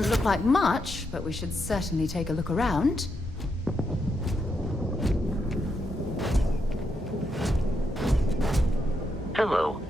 Doesn't look like much, but we should certainly take a look around. Hello.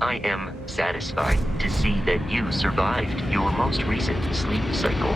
I am satisfied to see that you survived your most recent sleep cycle.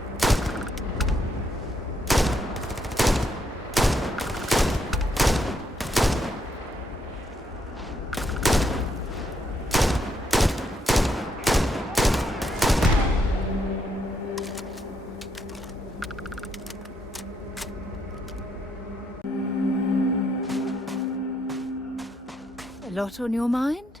Lot on your mind?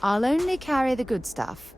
I'll only carry the good stuff.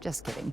Just kidding.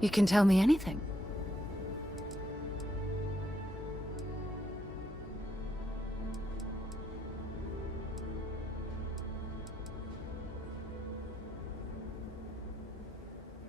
You can tell me anything.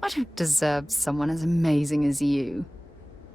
I don't deserve someone as amazing as you.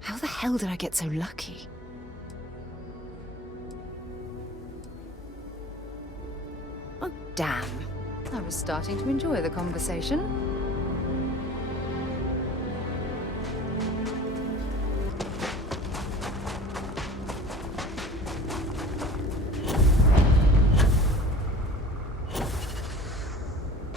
How the hell did I get so lucky? Damn. I was starting to enjoy the conversation.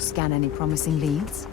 Scan any promising leads?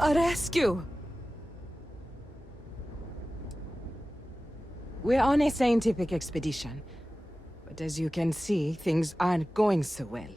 A rescue! We're on a scientific expedition, but as you can see, things aren't going so well.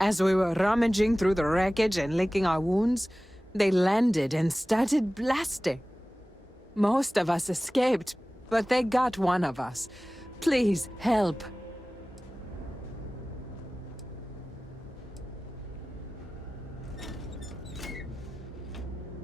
As we were rummaging through the wreckage and licking our wounds, they landed and started blasting. Most of us escaped, but they got one of us. Please, help.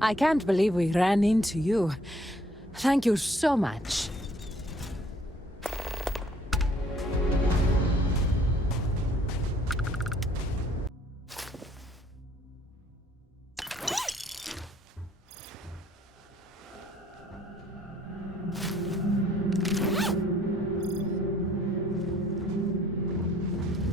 I can't believe we ran into you. Thank you so much.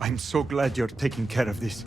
I'm so glad you're taking care of this.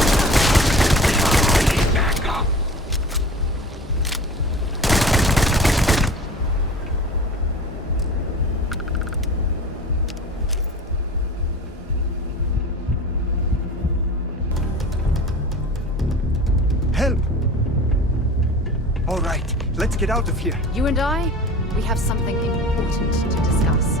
All right, let's get out of here. You and I, we have something important to discuss.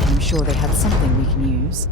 I'm sure they had something we can use.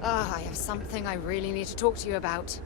I have something I really need to talk to you about.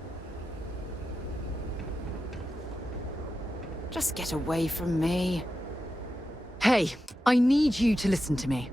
Just get away from me. Hey, I need you to listen to me.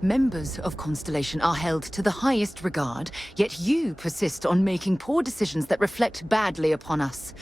Members of Constellation are held to the highest regard, yet you persist on making poor decisions that reflect badly upon us.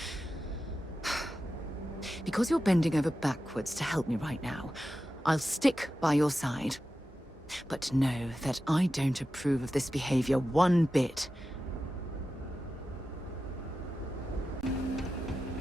Because you're bending over backwards to help me right now, I'll stick by your side. But know that I don't approve of this behavior one bit.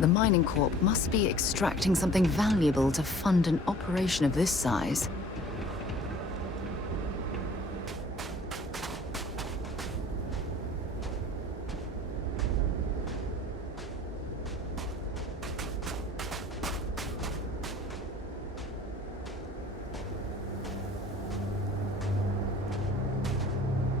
The Mining Corp must be extracting something valuable to fund an operation of this size.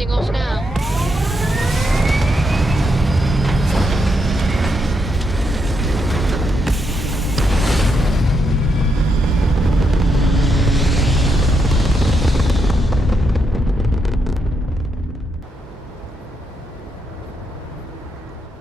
heading off now.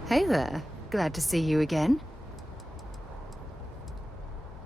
Hey there. Glad to see you again.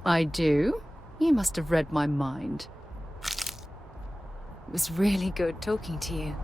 I do? You must have read my mind. It was really good talking to you.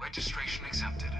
Registration accepted.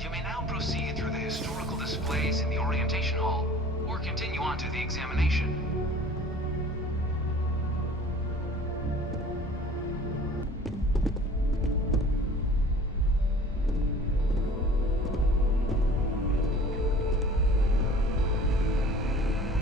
You may now proceed through the historical displays in the orientation hall, or continue on to the examination.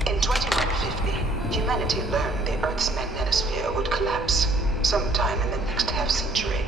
In 2150, humanity learned the Earth's magnetosphere would collapse sometime in the next half-century,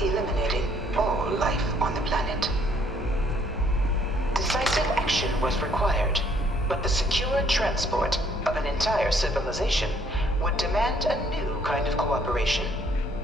eliminating all life on the planet. Decisive action was required, but the secure transport of an entire civilization would demand a new kind of cooperation,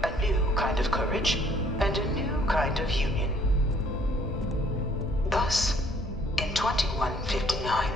a new kind of courage, and a new kind of union. Thus, in 2159,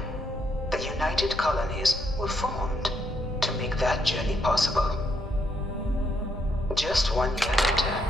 the United Colonies were formed to make that journey possible. Just 1 year later,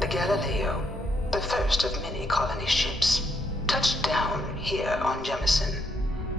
the Galileo, the first of many colony ships, touched down here on Jemison,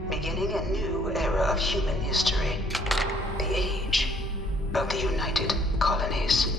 beginning a new era of human history, the age of the United Colonies.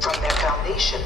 From their foundation,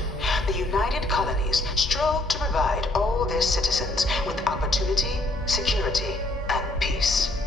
the United Colonies strove to provide all their citizens with opportunity, security, and peace.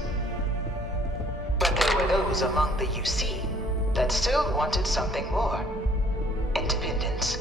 But there were those among the UC that still wanted something more: independence.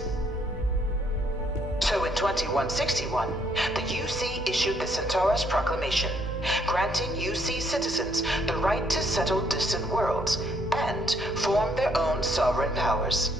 So in 2161, the UC issued the Centaurus Proclamation, granting UC citizens the right to settle distant worlds and form their own sovereign powers.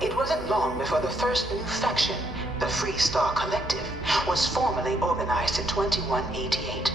It wasn't long before the first new faction, the Free Star Collective, was formally organized in 2188,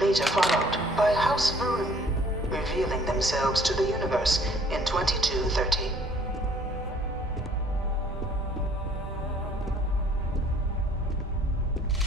later followed by House Varun, revealing themselves to the universe in 2230.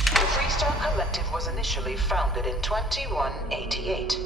The Free Star Collective was initially founded in 2188,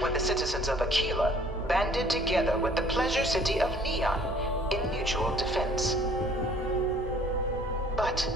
when the citizens of Aquila banded together with the pleasure city of Neon in mutual defense. But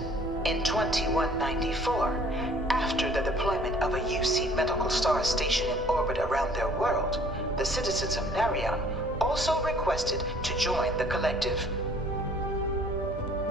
in 2194, after the deployment of a UC medical star station in orbit around their world, the citizens of Narion also requested to join the collective.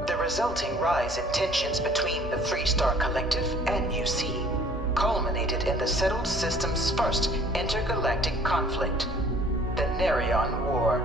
The resulting rise in tensions between the Free Star Collective and UC culminated in the settled system's first intergalactic conflict, the Narion War.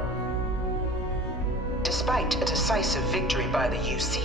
Despite a decisive victory by the UC,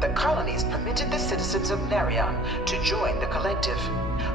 the colonies permitted the citizens of Narion to join the collective,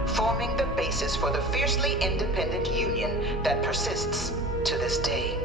forming the basis for the fiercely independent union that persists to this day.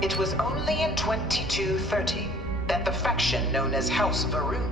It was only in 2230 that the faction known as House Varun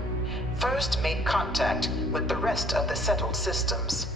first made contact with the rest of the settled systems.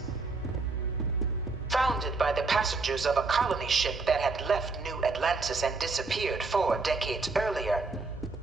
Founded by the passengers of a colony ship that had left New Atlantis and disappeared 4 decades earlier,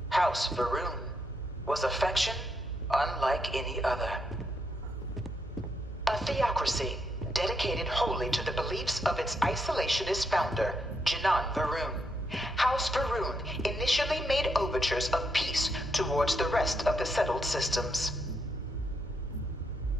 House Varun was a faction unlike any other. A theocracy dedicated wholly to the beliefs of its isolationist founder, Janan Varun. House Varun initially made overtures of peace towards the rest of the settled systems.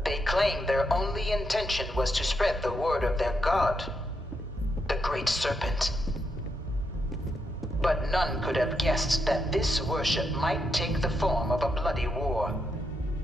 They claimed their only intention was to spread the word of their god, the Great Serpent. But none could have guessed that this worship might take the form of a bloody war.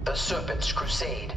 The Serpent's Crusade.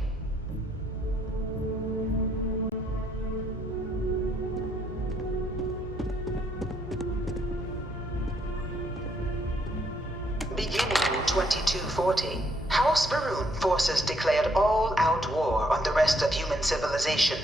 Beginning in 2240, House Varun forces declared all-out war on the rest of human civilization,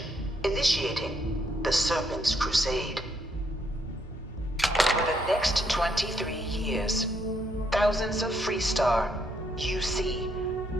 initiating the Serpent's Crusade. For the next 23 years, thousands of Freestar, UC,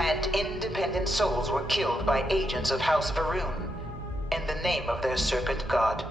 and independent souls were killed by agents of House Varun in the name of their serpent god.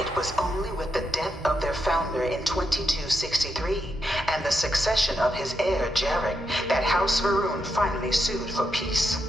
It was only with the death of their founder in 2263 and the succession of his heir Jarek that House Varun finally sued for peace.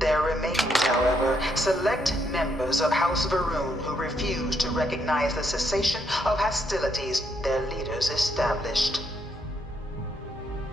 There remained, however, select members of House Varun who refused to recognize the cessation of hostilities their leaders established.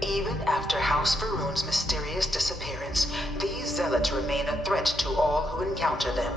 Even after House Varun's mysterious disappearance, these zealots remain a threat to all who encounter them.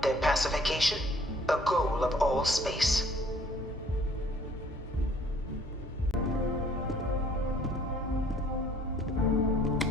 Their pacification, a goal of all space.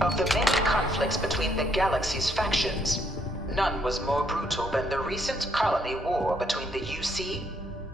Of the many conflicts between the galaxy's factions, none was more brutal than the recent colony war between the UC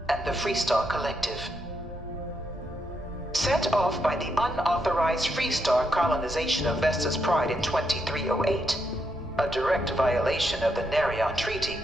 and the Freestar Collective. Set off by the unauthorized Freestar colonization of Vesta's Pride in 2308, a direct violation of the Nerion Treaty,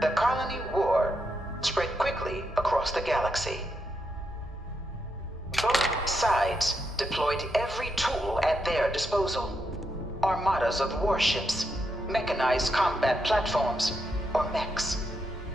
the colony war spread quickly across the galaxy. Both sides deployed every tool at their disposal. Armadas of warships, mechanized combat platforms, or mechs,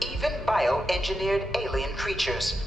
even bioengineered alien creatures,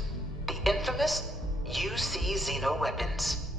the infamous UC xeno-weapons.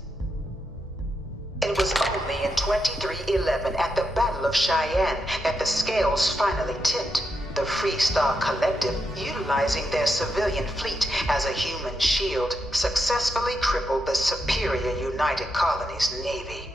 It was only in 2311 at the Battle of Cheyenne that the scales finally tipped. The Freestar Collective, utilizing their civilian fleet as a human shield, successfully crippled the superior United Colonies Navy.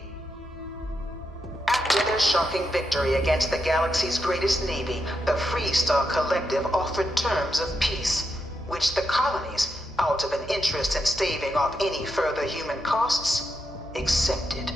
After their shocking victory against the galaxy's greatest navy, the Freestar Collective offered terms of peace, which the colonies, out of an interest in staving off any further human costs, accepted.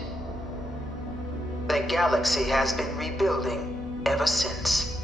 The galaxy has been rebuilding ever since.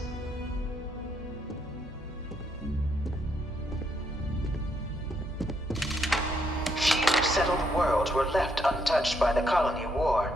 Settled worlds were left untouched by the colony war.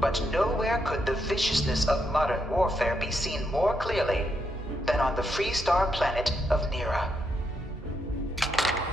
But nowhere could the viciousness of modern warfare be seen more clearly than on the Freestar planet of Nera.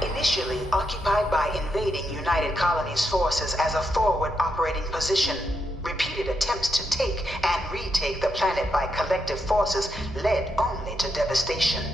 Initially occupied by invading United Colonies forces as a forward operating position, repeated attempts to take and retake the planet by collective forces led only to devastation.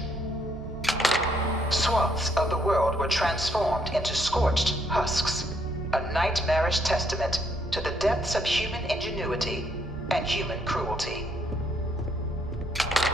Swaths of the world were transformed into scorched husks, a nightmarish testament to the depths of human ingenuity and human cruelty.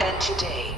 And today,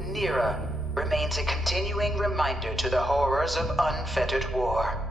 Nera remains a continuing reminder to the horrors of unfettered war.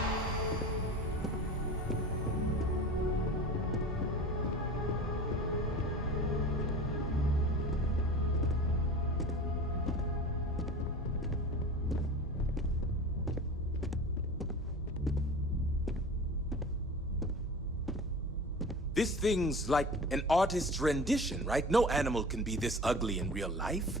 This thing's like an artist's rendition, right? No animal can be this ugly in real life.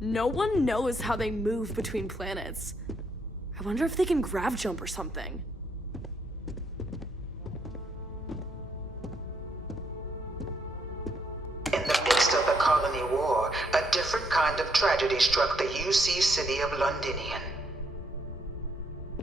No one knows how they move between planets. I wonder if they can grav jump or something. In the midst of the colony war, a different kind of tragedy struck the UC city of Londinian.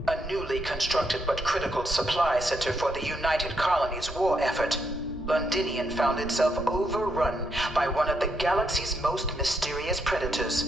A newly constructed but critical supply center for the United Colonies' war effort, Londinian found itself overrun by one of the galaxy's most mysterious predators,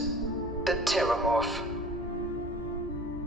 the Terramorph.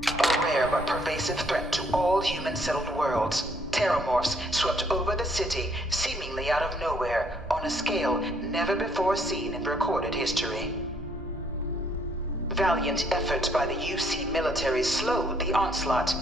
A rare but pervasive threat to all human-settled worlds, Terramorphs swept over the city seemingly out of nowhere on a scale never before seen in recorded history. Valiant efforts by the UC military slowed the onslaught,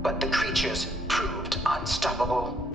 but the creatures proved unstoppable.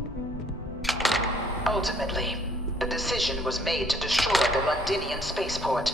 Ultimately, the decision was made to destroy the Londinian spaceport,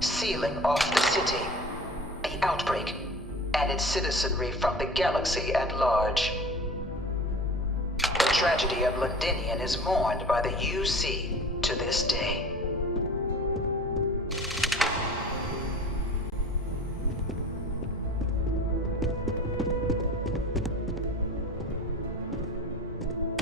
sealing off the city, the outbreak, and its citizenry from the galaxy at large. The tragedy of Londinian is mourned by the UC to this day.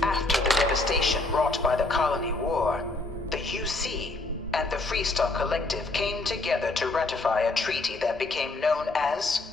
After the devastation wrought by the Colony War, the UC and the Freestar Collective came together to ratify a treaty that became known as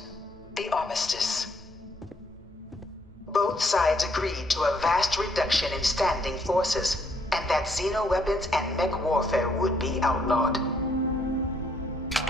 the Armistice. Both sides agreed to a vast reduction in standing forces, and that xeno-weapons and mech warfare would be outlawed.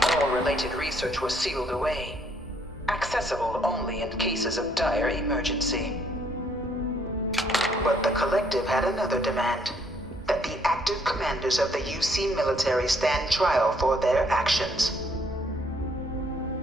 All related research was sealed away, accessible only in cases of dire emergency. But the Collective had another demand, that the active commanders of the UC military stand trial for their actions.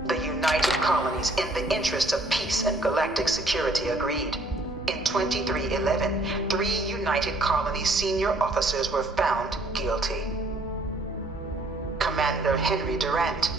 The United Colonies, in the interest of peace and galactic security, agreed. In 2311, 3 United Colonies senior officers were found guilty. Commander Henry Durant,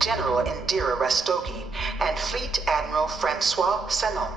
General Indira Rastogi, and Fleet Admiral Francois Sanon,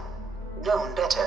known better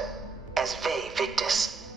as V Victus.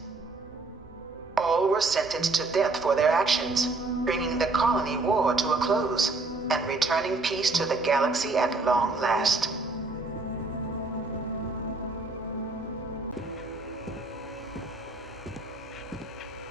All were sentenced to death for their actions, bringing the colony war to a close and returning peace to the galaxy at long last.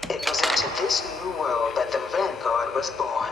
It was into this new world that the Vanguard was born.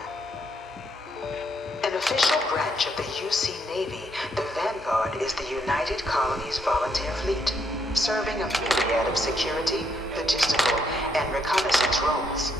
An official branch of the UC Navy, the Vanguard is the United Colonies Volunteer Fleet, serving a myriad of security, logistical, and reconnaissance roles.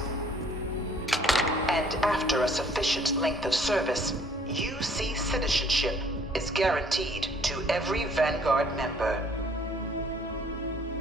And after a sufficient length of service, UC citizenship is guaranteed to every Vanguard member.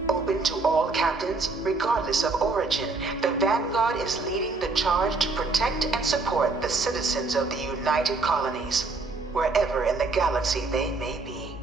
Open to all captains, regardless of origin, the Vanguard is leading the charge to protect and support the citizens of the United Colonies, wherever in the galaxy they may be.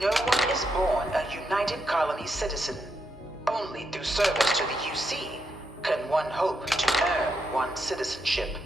No one is born a United Colony citizen. Only through service to the UC can one hope to earn one's citizenship.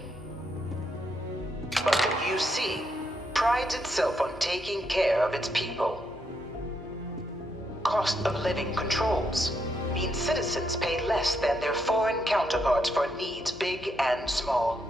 But the UC prides itself on taking care of its people. Cost of living controls mean citizens pay less than their foreign counterparts for needs big and small.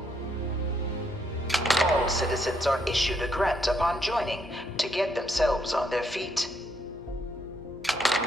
All citizens are issued a grant upon joining to get themselves on their feet.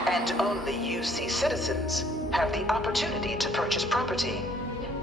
And only UC citizens have the opportunity to purchase property,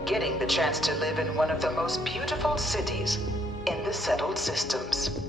getting the chance to live in one of the most beautiful cities in the settled systems.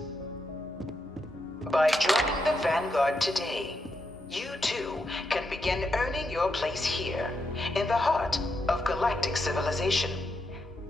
By joining the Vanguard today, you too can begin earning your place here, in the heart of galactic civilization,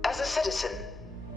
as a citizen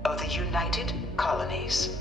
of the United Colonies.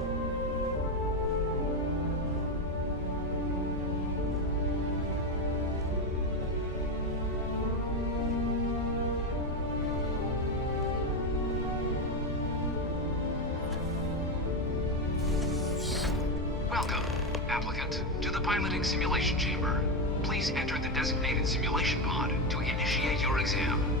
Welcome, applicant, to the piloting simulation chamber. Please enter the designated simulation pod to initiate your exam.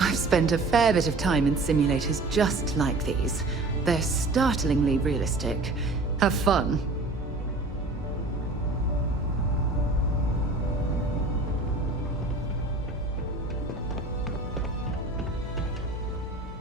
I've spent a fair bit of time in simulators just like these. They're startlingly realistic. Have fun.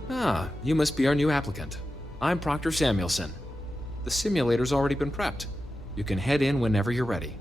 Ah, you must be our new applicant. I'm Proctor Samuelson. The simulator's already been prepped. You can head in whenever you're ready.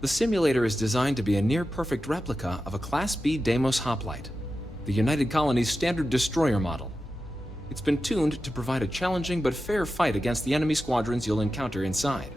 The simulator is designed to be a near-perfect replica of a Class B Deimos hoplite, the United Colony's standard destroyer model. It's been tuned to provide a challenging but fair fight against the enemy squadrons you'll encounter inside.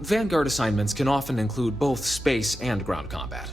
Vanguard assignments can often include both space and ground combat.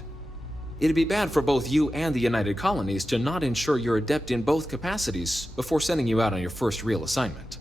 It'd be bad for both you and the United Colonies to not ensure you're adept in both capacities before sending you out on your first real assignment.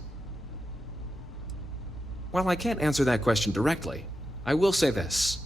While I can't answer that question directly, I will say this.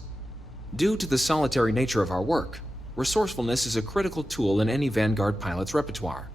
Due to the solitary nature of our work, resourcefulness is a critical tool in any Vanguard pilot's repertoire.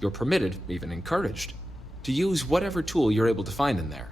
You're permitted, even encouraged, to use whatever tool you're able to find in there.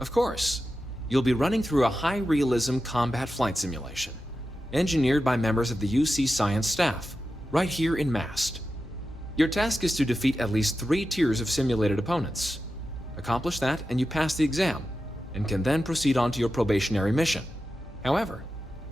Of course, you'll be running through a high-realism combat flight simulation, engineered by members of the UC Science staff, right here in Mast. Your task is to defeat at least 3 tiers of simulated opponents. Accomplish that and you pass the exam, and can then proceed on to your probationary mission. However,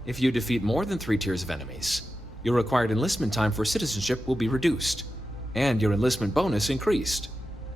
if you defeat more than 3 tiers of enemies, your required enlistment time for citizenship will be reduced, and your enlistment bonus increased.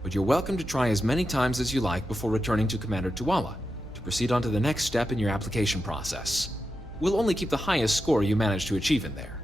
But you're welcome to try as many times as you like before returning to Commander Tuala to proceed on to the next step in your application process. We'll only keep the highest score you manage to achieve in there.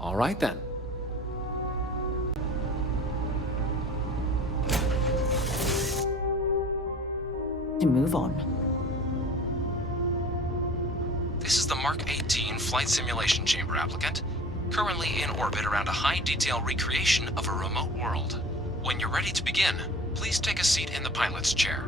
All right then. To move on. This is the Mark 18 Flight Simulation Chamber applicant, currently in orbit around a high-detail recreation of a remote world. When you're ready to begin, please take a seat in the pilot's chair.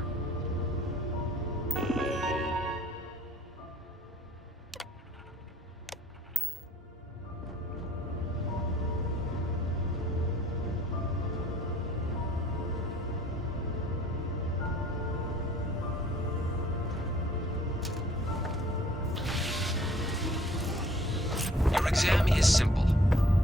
Your exam is simple.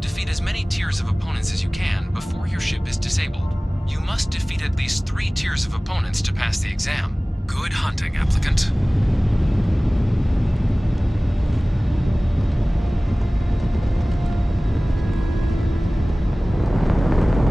Defeat as many tiers of opponents as you can before your ship is disabled. You must defeat at least 3 tiers of opponents to pass the exam. Good hunting, applicant.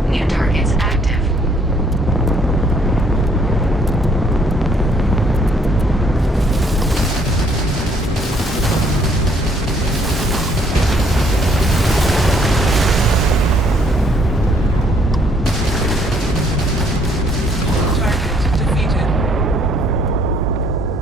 New targets active.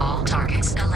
All targets eliminated.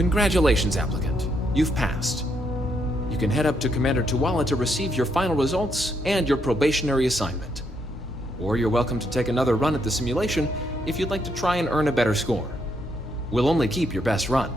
Congratulations, applicant. You've passed. You can head up to Commander Tuala to receive your final results and your probationary assignment. Or you're welcome to take another run at the simulation if you'd like to try and earn a better score. We'll only keep your best run.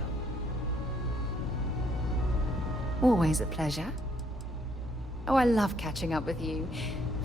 Always a pleasure. Oh, I love catching up with you.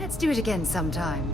Let's do it again sometime.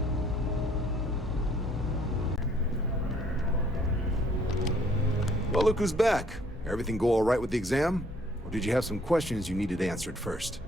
Well, look who's back. Everything go all right with the exam? Or did you have some questions you needed answered first?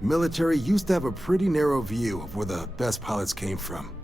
Military used to have a pretty narrow view of where the best pilots came from.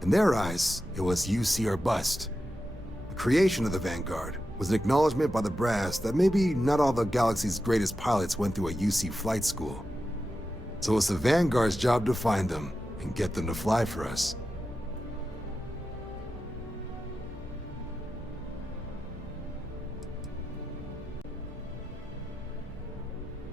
In their eyes, it was UC or bust. The creation of the Vanguard was an acknowledgement by the brass that maybe not all the galaxy's greatest pilots went through a UC flight school. So it's the Vanguard's job to find them and get them to fly for us.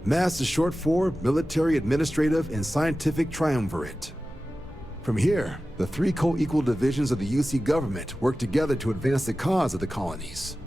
MAST is short for Military, Administrative, and Scientific Triumvirate. From here, the three co-equal divisions of the UC government work together to advance the cause of the colonies.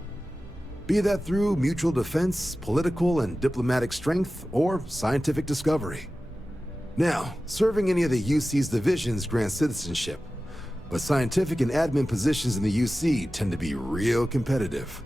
Be that through mutual defense, political and diplomatic strength, or scientific discovery. Now, serving any of the UC's divisions grants citizenship, but scientific and admin positions in the UC tend to be real competitive.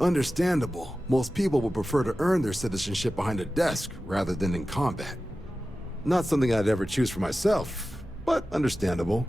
Understandable, most people would prefer to earn their citizenship behind a desk rather than in combat. Not something I'd ever choose for myself, but understandable.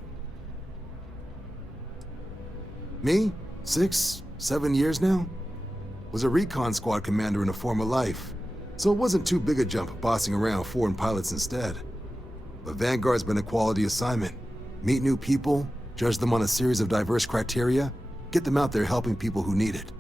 Me? 6, 7 years now? Was a recon squad commander in a former life, so it wasn't too big a jump bossing around foreign pilots instead. But Vanguard's been a quality assignment. Meet new people, judge them on a series of diverse criteria, get them out there helping people who need it.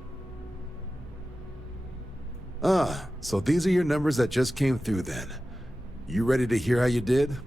Ah, so these are your numbers that just came through then. You ready to hear how you did?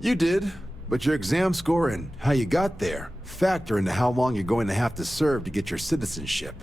You did, but your exam score and how you got there factor into how long you're going to have to serve to get your citizenship.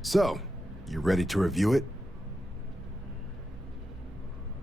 So, you ready to review it?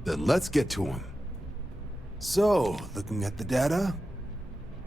Then let's get to them. So, looking at the data?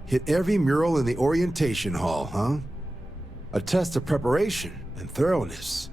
Hit every mural in the orientation hall, huh? A test of preparation and thoroughness.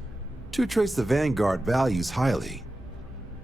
2 traits the Vanguard values highly.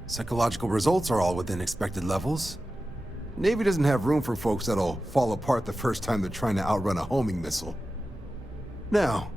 Psychological results are all within expected levels. Navy doesn't have room for folks that'll fall apart the first time they're trying to outrun a homing missile. Now,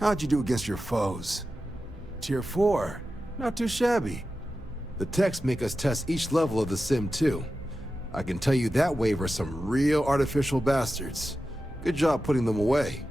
how'd you do against your foes? Tier 4, not too shabby. The techs make us test each level of the sim too. I can tell you that wave are some real artificial bastards. Good job putting them away.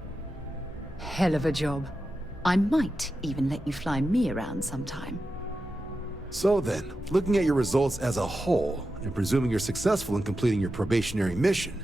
Hell of a job. I might even let you fly me around sometime. So then, looking at your results as a whole, and presuming you're successful in completing your probationary mission,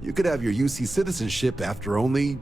you could have your UC citizenship after only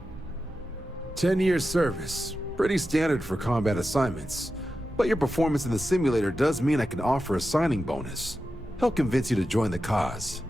10 years service. Pretty standard for combat assignments. But your performance in the simulator does mean I can offer a signing bonus. Help convince you to join the cause.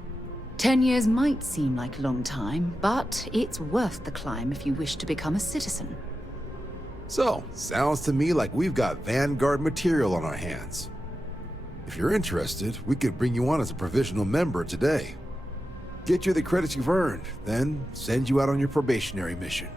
10 years might seem like a long time, but it's worth the climb if you wish to become a citizen. So, sounds to me like we've got Vanguard material on our hands. If you're interested, we could bring you on as a provisional member today. Get you the credits you've earned, then send you out on your probationary mission.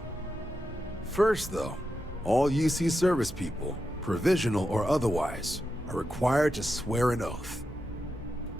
First though, all UC service people, provisional or otherwise, are required to swear an oath.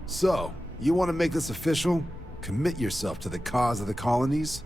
So, you want to make this official? Commit yourself to the cause of the colonies?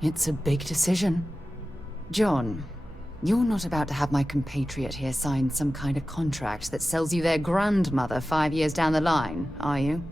It's a big decision. John, you're not about to have my compatriot here sign some kind of contract that sells you their grandmother 5 years down the line, are you?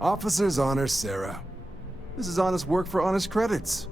Officer's honor, Sarah. This is honest work for honest credits.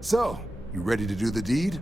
So, you ready to do the deed?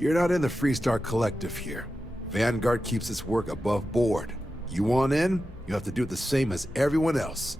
You're not in the Freestar Collective here. Vanguard keeps its work above board. You want in, you have to do the same as everyone else.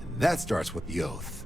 And that starts with the oath.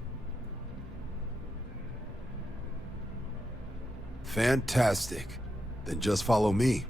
Fantastic. Then just follow me.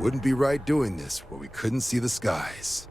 Wouldn't be right doing this where we couldn't see the skies.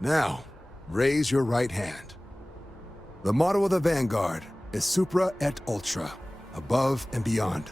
Now, raise your right hand. The motto of the Vanguard is Supra et Ultra, above and beyond.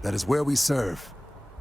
That is where we serve,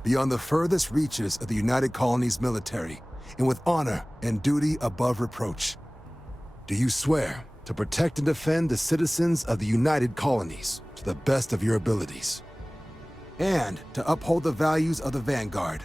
beyond the furthest reaches of the United Colonies military, and with honor and duty above reproach. Do you swear to protect and defend the citizens of the United Colonies to the best of your abilities? And to uphold the values of the Vanguard,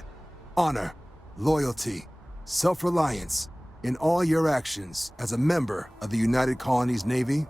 honor, loyalty, self-reliance, in all your actions as a member of the United Colonies Navy?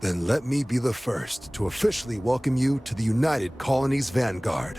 Then let me be the first to officially welcome you to the United Colonies Vanguard.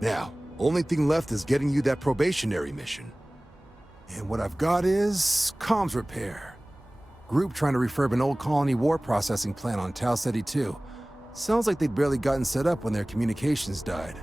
Now, only thing left is getting you that probationary mission. And what I've got is comms repair. Group trying to refurb an old colony war processing plant on Tau Ceti 2. Sounds like they'd barely gotten set up when their communications died.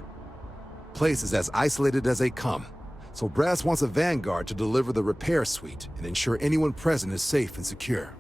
Place is as isolated as they come, so Brass wants a Vanguard to deliver the repair suite and ensure anyone present is safe and secure.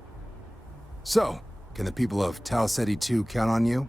So, can the people of Tau Ceti 2 count on you?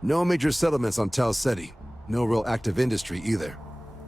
No major settlements on Tau Ceti. No real active industry either.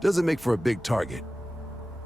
Doesn't make for a big target.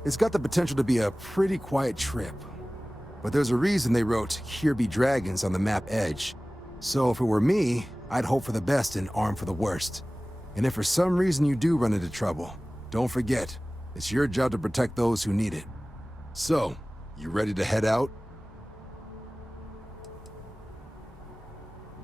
It's got the potential to be a pretty quiet trip. But there's a reason they wrote, "Here be dragons" on the map edge. So if it were me, I'd hope for the best and arm for the worst. And if for some reason you do run into trouble, don't forget, it's your job to protect those who need it. So, you ready to head out?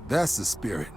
That's the spirit.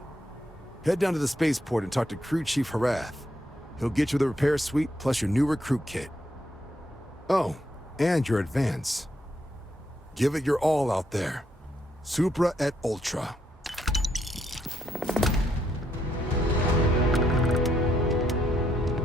Head down to the spaceport and talk to Crew Chief Harath. He'll get you the repair suite plus your new recruit kit. Oh, and your advance. Give it your all out there. Supra et Ultra.